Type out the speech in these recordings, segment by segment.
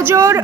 তোজোর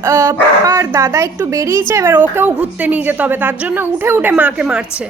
পাপার দাদা একটু বেরিয়েছে, এবার ওকেও ঘুরতে নিয়ে যেতে হবে, তার জন্য উঠে উঠে মাকে মারছে।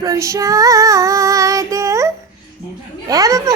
প্রসাদ বাবা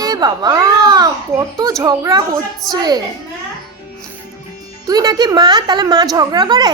এ বাবা কত ঝগড়া করছে। তুই নাকি মা, তাহলে মা ঝগড়া করে?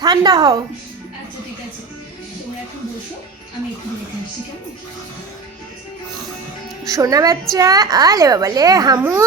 ঠান্ডা হও। সোনা বাচ্চা, আলে বাবা লে হামু।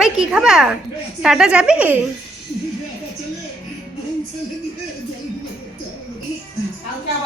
ভাই কি খাবা? টাটা যাবি?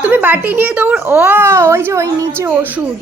তুমি বাটি নিয়ে দৌড়। ও ওই যে ওই নিচে ওষুধ।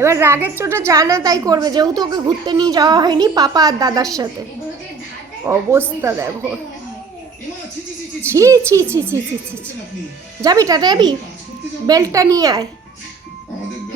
এবার রাগের চোটে জানা তাই করবে, যেহেতু ওকে ঘুরতে নিয়ে যাওয়া হয়নি পাপা আর দাদার সাথে। অবস্থা দেখো, ছি ছি ছি ছি ছি ছি। যাবি টাটা যাবি? বেল্টটা নিয়ে আয়,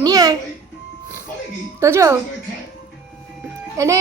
নিয়ে আয় তোজো, এনে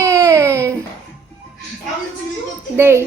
দেই।